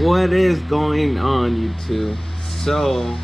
What is going on, YouTube? So,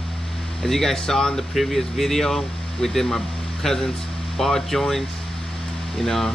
as you guys saw in the previous video, we did my cousin's ball joints. You know,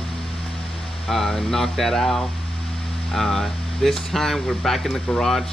knocked that out. This time we're back in the garage,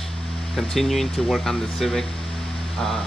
continuing to work on the Civic. I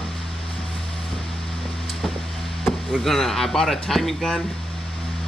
bought a timing gun.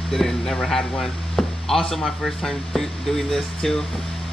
Never had one. Also my first time doing this too.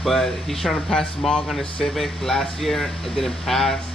But he's trying to pass smog on his Civic last year. It didn't pass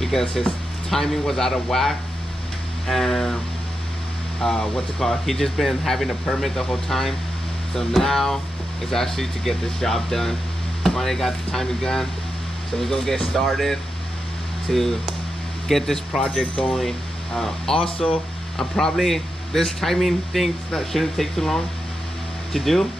because his timing was out of whack. And what's it called? He just been having a permit the whole time. So now it's actually to get this job done. Finally got the timing gun. So we're gonna get started to get this project going. Also, I'm probably, this timing thing that shouldn't take too long to do.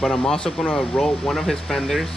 But I'm also gonna roll one of his fenders.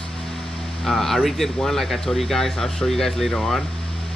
I redid one like I told you guys. I'll show you guys later on.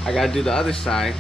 I gotta do the other side.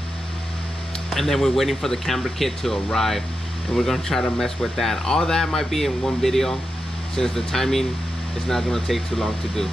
And then we're waiting for the camber kit to arrive. And we're gonna try to mess with that. All that might be in one video since the timing is not gonna take too long to do.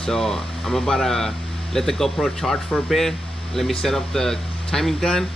So I'm about to let the GoPro charge for a bit. Let me set up the timing gun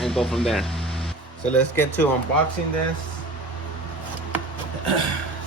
and go from there. So let's get to unboxing this.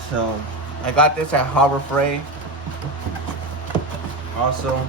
So I got this at Harbor Freight. Also,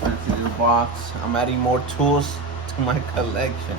fancy little box. I'm adding more tools to my collection.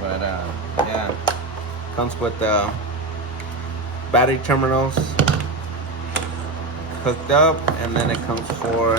But yeah, comes with the battery terminals hooked up, and then it comes for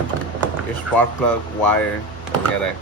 your spark plug wire that we gotta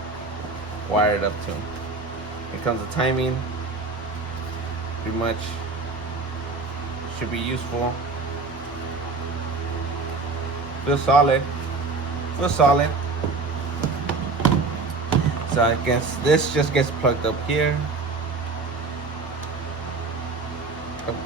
wire it up to. Here comes the timing. Pretty much should be useful. Feels solid. Feels solid. So I guess this just gets plugged up here. Oh.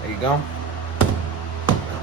There you go.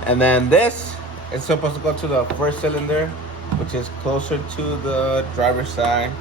And then this is supposed to go to the first cylinder, which is closer to the driver's side.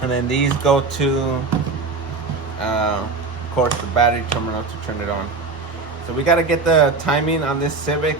And then these go to, of course, the battery terminal to turn it on. So we gotta get the timing on this Civic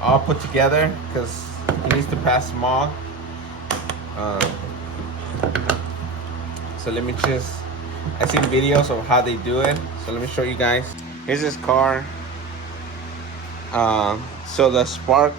all put together because it needs to pass smog. So let me I've seen videos of how they do it. So let me show you guys. Here's this car. So the spark,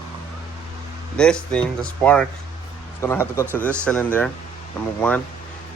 the spark is gonna have to go to this cylinder, number one.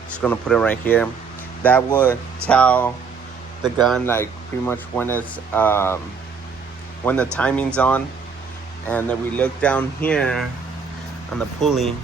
Just gonna put it right here. That would tell the gun like pretty much when it's when the timing's on. And then we look down here on the pulley.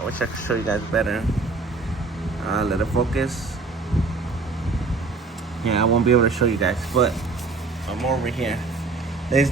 I wish I could show you guys better. Let it focus. Yeah, I won't be able to show you guys, but I'm over here. There's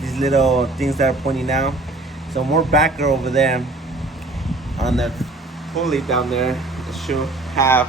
these little things that are pointing out. So more backer over there on the pulley down there. It should have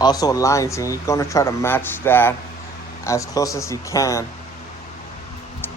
also lines, and you're gonna try to match that as close as you can.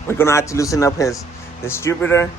We're gonna have to loosen up his distributor.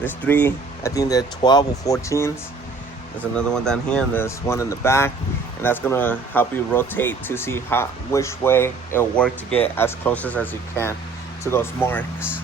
There's three, I think they're 12 or 14s. There's another one down here, and there's one in the back, and that's gonna help you rotate to see which way it'll work to get as close as you can to those marks.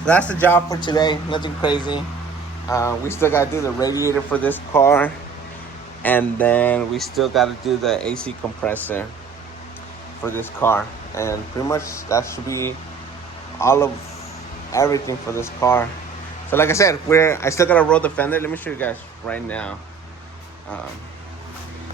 So that's the job for today. Nothing crazy. We still gotta do the radiator for this car, and then we still gotta do the AC compressor for this car, and pretty much that should be all of everything for this car. So like I said, I still gotta roll the fender. Let me show you guys right now.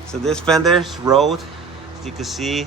So this fender's rolled, as you can see.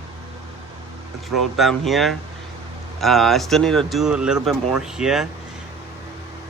It's rolled down here. I still need to do a little bit more here,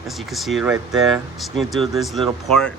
as you can see right there. Just need to do this little part,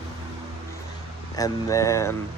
and then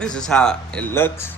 this is how it looks.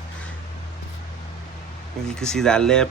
And you can see that lip.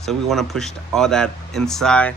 So we want to push all that inside.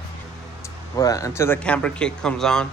But until the camber kit comes on,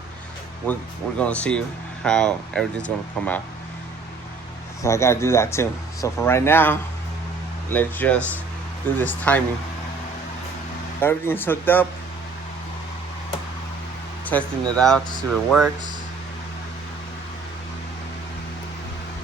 we're gonna see how everything's gonna come out. So I gotta do that too. So for right now, let's just do this timing. Everything's hooked up. Testing it out to see if it works.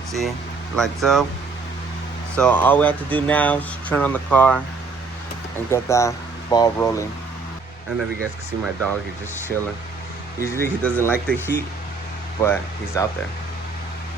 See, Lights up. So all we have to do now is turn on the car and get that ball rolling. I don't know if you guys can see my dog. He's just chilling. Usually he doesn't like the heat, but he's out there.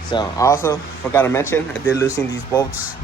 So I also forgot to mention, I did loosen these bolts.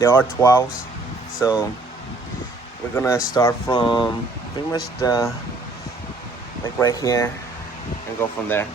They are 12s. So we're gonna start from pretty much the, like right here, and go from there.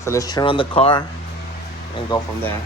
So let's turn on the car and go from there.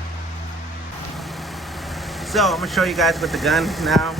So I'm gonna show you guys with the gun now.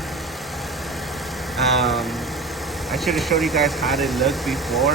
I should have showed you guys how it looked before,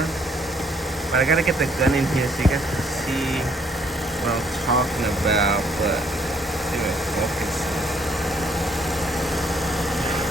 but I gotta get the gun in here so you guys can see what I'm talking about. But see if it focuses.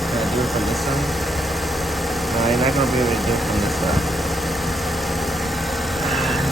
Can I do it from this side? No, you're not gonna be able to do it from this side.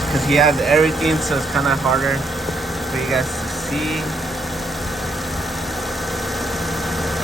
Because he has everything, so it's kind of harder for you guys to see.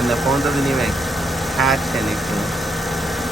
And the phone doesn't even catch anything.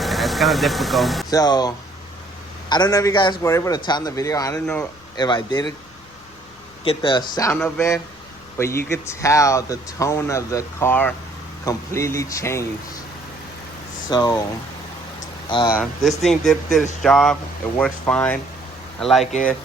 Yeah, it's kind of difficult. So, I don't know if you guys were able to tell in the video. I don't know if I did get the sound of it, but you could tell the tone of the car completely changed. So, this thing did its job. It works fine. I like it.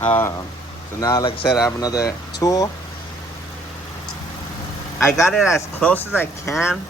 So now, like I said, I have another tool. I got it as close as I can.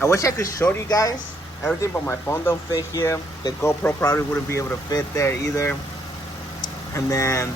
I wish I could show you guys everything, but my phone don't fit here. The GoPro probably wouldn't be able to fit there either. And then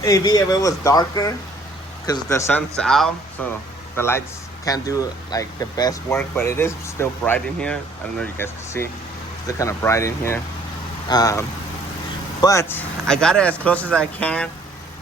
maybe if it was darker, because the sun's out, so the lights can't do like the best work, but it is still bright in here. I don't know if you guys can see. It's still kind of bright in here. But I got it as close as I can.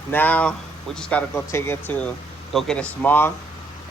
Now we just gotta go take it to go get a smog,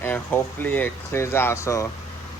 and hopefully it clears out. So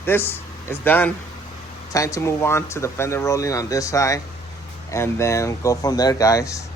this is done. Time to move on to the fender rolling on this side, and then go from there, guys.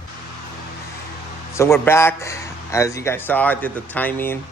So we're back. As you guys saw, I did the timing,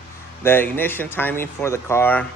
the ignition timing for the car.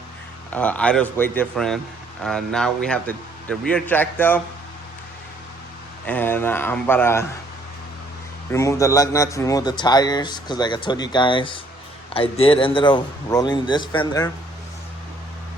Idle's way different. Now we have the rear jacked up, and I'm about to remove the lug nuts, remove the tires, because like I told you guys, I did ended up rolling this fender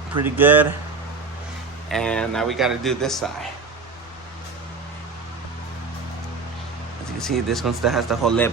pretty good. And now we got to do this side. As you can see, this one still has the whole lip.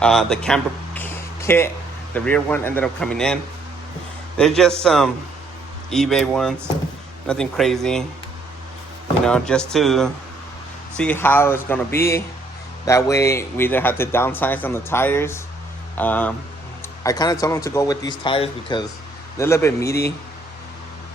The camber kit, the rear one, ended up coming in. They're just some eBay ones, nothing crazy, you know, just to see how it's gonna be. That way we either have to downsize on the tires. I kind of told them to go with these tires because they're a little bit meaty.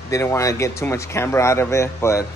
Didn't want to get too much camber out of it, but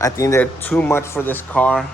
I think they're too much for this car,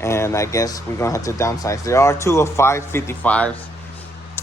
and I guess we're gonna have to downsize. There are 205 55s,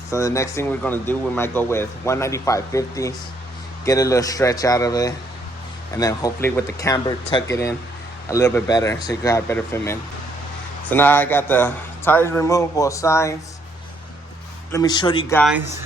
so the next thing we're gonna do, we might go with 195 50s, get a little stretch out of it, and then hopefully with the camber tuck it in a little bit better so you can have better fitment. So now I got the tires removed, both sides. Let me show you guys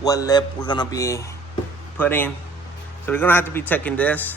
what lip we're gonna be putting. So we're gonna have to be tucking this.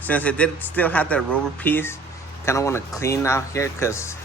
Since it did still have that rubber piece, kind of want to clean out here because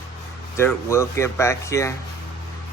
dirt will get back here.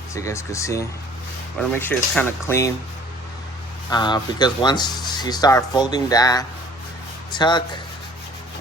So you guys can see. Want to make sure it's kind of clean. Because once you start folding that tuck,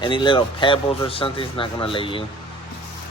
any little pebbles or something is not gonna let you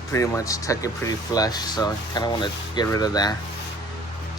pretty much tuck it pretty flush. So I kind of want to get rid of that.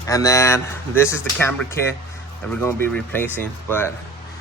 And then this is the camber kit that we're gonna be replacing, but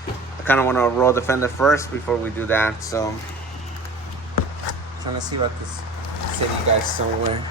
I kind of want to roll the fender first before we do that. So I'm trying to see if I can send you guys somewhere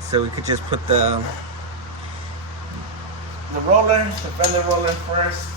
so we could just put the roller, the fender roller first,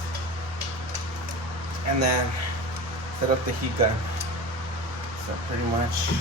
and then set up the heat gun. So pretty much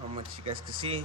how much you guys can see,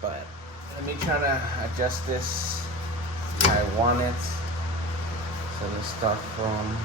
but let me try to adjust this I want it. So let's start from.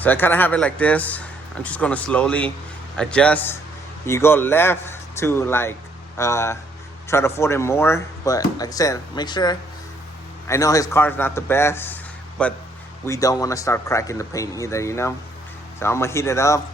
So I kind of have it like this. I'm just gonna slowly adjust. You go left to like try to afford it more, but like I said, make sure. I know his car's not the best, but we don't want to start cracking the paint either, you know. So I'm gonna heat it up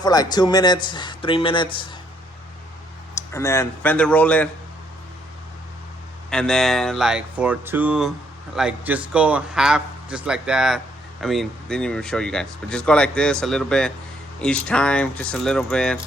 for like 2 minutes, 3 minutes, and then fender roll it, and then like for two, like just go half, just like that. I mean, didn't even show you guys, but just go like this a little bit each time, just a little bit,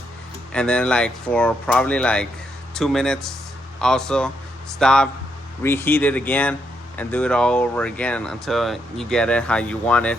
and then like for probably like 2 minutes also, stop, reheat it again, and do it all over again until you get it how you want it.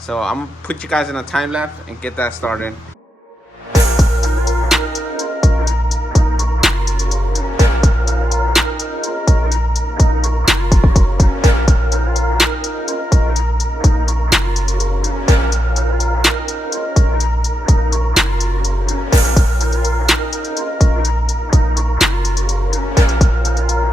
So I'm gonna put you guys in a time lapse and get that started.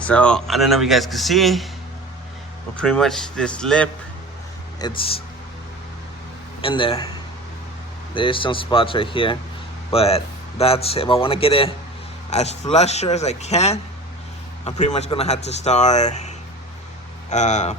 So I don't know if you guys can see, but pretty much this lip, it's in there. There's some spots right here, but that's, if I want to get it as flusher as I can, I'm pretty much gonna have to start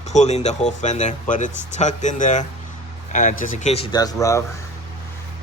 pulling the whole fender, but it's tucked in there, just in case it does rub.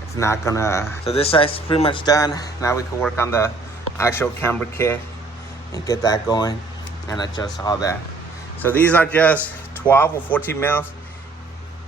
It's not gonna. So this side's pretty much done. Now we can work on the actual camber kit and get that going and adjust all that. So these are just 12 or 14 mils.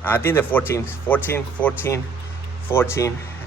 I think they're 14,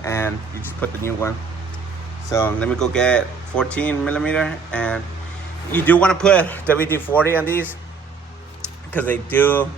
and you just put the new one. So let me go get 14 millimeter, and you do want to put WD-40 on these because they do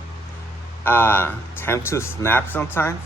tend to snap sometimes.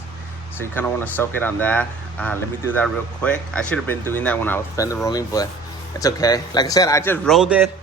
So you kind of want to soak it on that. Let me do that real quick. I should have been doing that when I was fender rolling, but it's okay. Like I said, I just rolled it.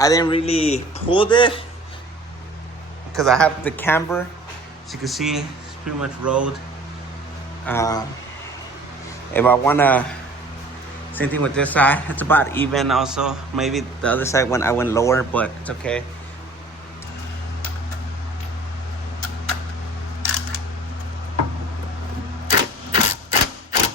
I didn't really pull it because I have the camber. As you can see, it's pretty much rolled. If I want to, same thing with this side. It's about even also. Maybe the other side I went lower, but it's okay.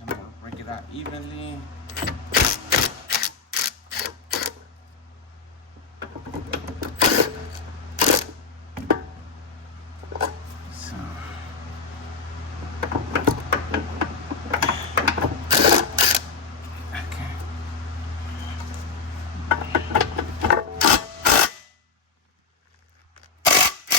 I'm gonna break it out evenly.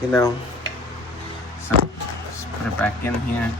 You know, so just put it back in here.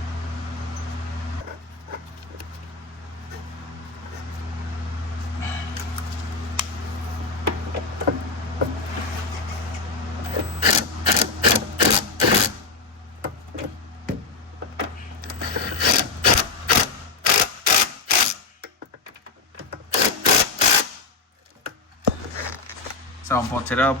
So I'll bolt it up.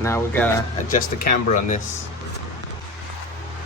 Now we gotta adjust the camber on this.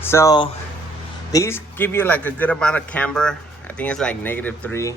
So these give you like a good amount of camber. I think it's like -3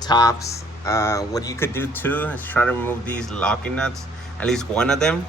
tops. What you could do too is try to remove these locking nuts, at least one of them,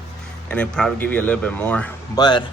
and it'll probably give you a little bit more. But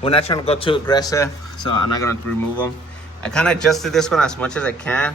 we're not trying to go too aggressive, so I'm not gonna remove them. I kind of adjusted this one as much as I can.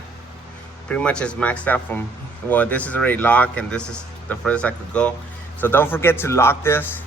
Pretty much is maxed out from, well, this is already locked and this is the furthest I could go. So don't forget to lock this.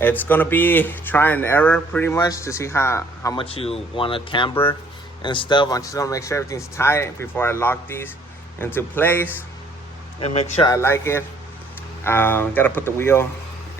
It's gonna be try and error pretty much to see how much you want to camber and stuff. I'm just gonna make sure everything's tight before I lock these into place and make sure I like it. Gotta put the wheel,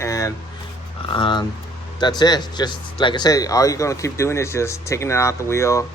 and that's it. Just like I said, all you're gonna keep doing is just taking it out the wheel,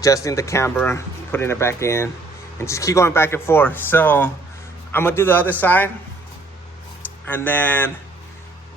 adjusting the camber, putting it back in, and just keep going back and forth. So I'm gonna do the other side and then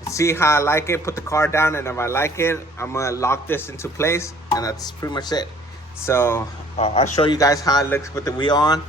see how I like it, put the car down, and if I like it, I'm gonna lock this into place, and that's pretty much it. So I'll show you guys how it looks with the wheel on,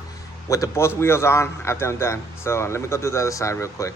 with the both wheels on after I'm done. So let me go do the other side real quick.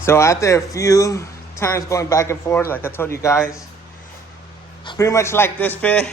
So after a few times going back and forth, like I told you guys, pretty much like this fit.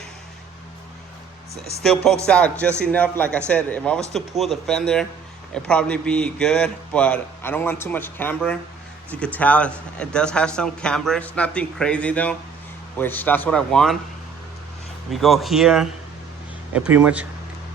It still pokes out just enough. Like I said, if I was to pull the fender, it'd probably be good, but I don't want too much camber. As you can tell, it does have some camber. It's nothing crazy though, which that's what I want. We go here, and pretty much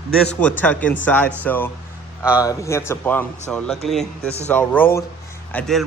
this will tuck inside, so if it hits a bump. So luckily, this is all rolled. I did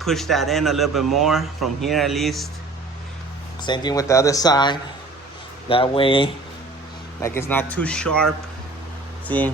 push that in a little bit more from here at least. Same thing with the other side. That way, like it's not too sharp. See,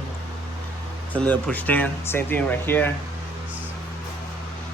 it's a little pushed in. Same thing right here.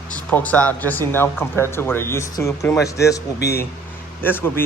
Just pokes out just enough compared to what it used to. Pretty much this will be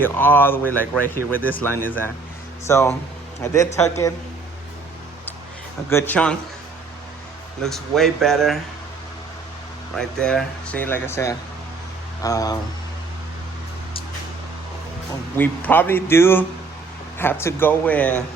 all the way like right here where this line is at. So I did tuck it a good chunk. Looks way better right there. See, like I said, we probably do have to go with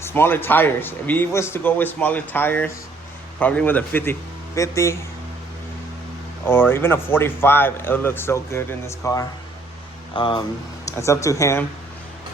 smaller tires. If he was to go with smaller tires, probably with a 50/50 or even a 45, it'll look so good in this car. It's up to him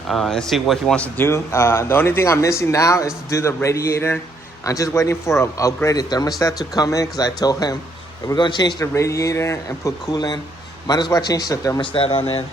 and see what he wants to do. The only thing I'm missing now is to do the radiator. I'm just waiting for an upgraded thermostat to come in, because I told him if we're going to change the radiator and put coolant, might as well change the thermostat on it.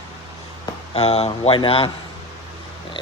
Why not?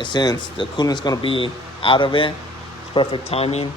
Since the coolant's going to be out of it, it's perfect timing.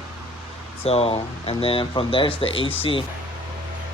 So, and then from there's the AC.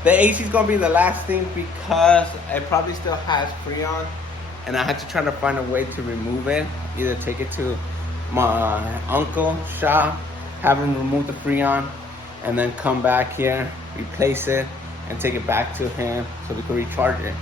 The AC is going to be the last thing, because it probably still has Freon, and I had to try to find a way to remove it. Either take it to my uncle's shop, have him remove the Freon, and then come back here, replace it, and take it back to him so we can recharge it.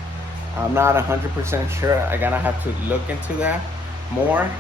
I'm not 100% sure. I gotta have to look into that more.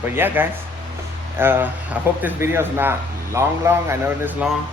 But yeah, guys, I hope this video is not long. I know it is long,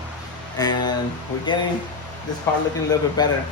and we're getting this car looking a little bit better.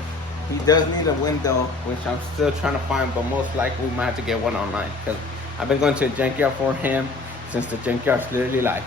He does need a window, which I'm still trying to find, but most likely we might have to get one online, because I've been going to a junkyard for him, since the junkyard's literally like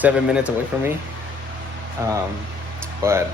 7 minutes away from me. But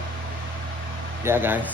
yeah, guys,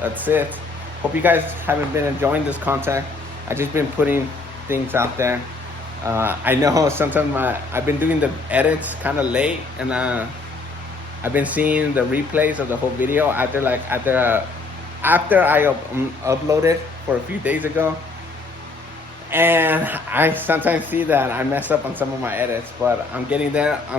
that's it. Hope you guys haven't been enjoying this content. I just been putting things out there. I know sometimes I've been doing the edits kind of late, and I've been seeing the replays of the whole video after I uploaded for a few days ago. And I sometimes see that I mess up on some of my edits, but I'm getting there.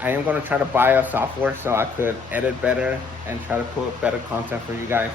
I am going to try to buy a software so I could edit better and try to put better content for you guys.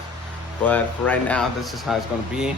But for right now, this is how it's going to be,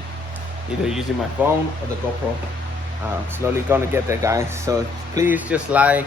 either using my phone or the GoPro. Slowly going to get there, guys. So please just try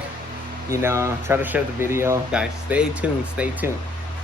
to share the video. Guys, stay tuned.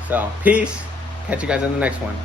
So peace. Catch you guys in the next one.